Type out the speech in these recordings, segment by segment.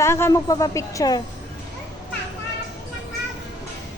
Saan ka magpapapicture?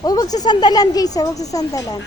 Uy, wag sa sandalan, Jason. Wag sa sandalan.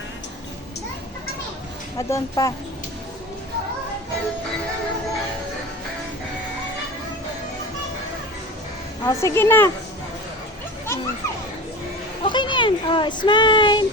Doon pa. Oh, sige na. Okay na yan. Oh, smile.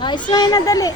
Oh, smile na dali.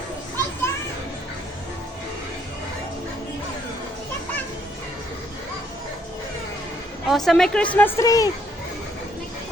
Oh, sa may Christmas tree.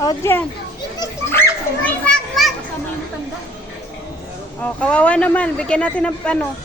Oh, dyan. Oh, kawawa naman. Bigyan natin ng ano.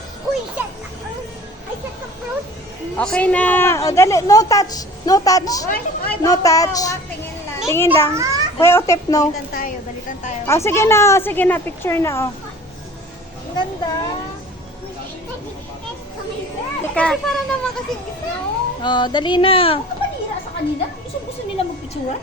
Okay na. Oh, dali. No touch. No touch. No touch. Tingin lang. Kuya, o tip no. Balitan tayo. Oh, sige na. Oh, sige na. Picture na. Oh. Ang ganda. Teka. Kasi para naman kasi isa. Oh, dali na. Ano panira sa kanila? Gusto nila magpicture?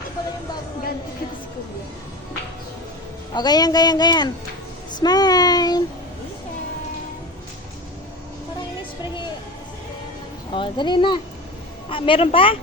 Ikaw na yung bagong ganti kita si Kuya. Oh, ganyan. Smile. Parang in-spray. Oh, dali na. Ah, meron pa?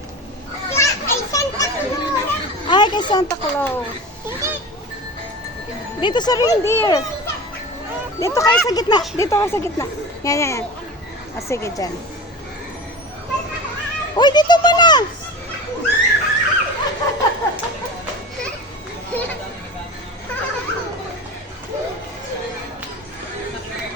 Ay, kay Santa Claus. Dito sa reindeer. Dito kayo sa gitna. Dito kayo sa gitna. Yan. Ah, sige, dyan. Uy, dito pa na.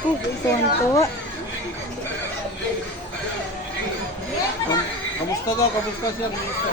Tuwan-tuwa. Kamusta daw? Kamusta siya? Kamusta?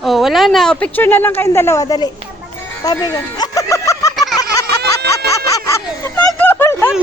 Oh, wala na. O, picture na lang kayong dalawa. Dali. Sabi ka. Nagulang.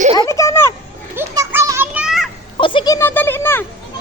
Halika na. Dito kay ano? O, sige na. Dali na.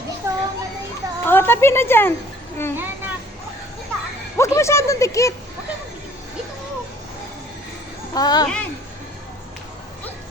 Dito. O, tabi na dyan. Anak. Huwag masyadong dikit. Dito. Oo. Yan.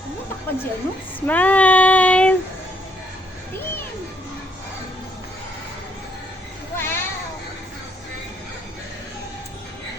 Ano takpan siya, no? Smile. Tingin. Wow.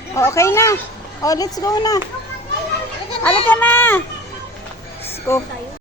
O, okay na. O, let's go na. Halika na. Let's go.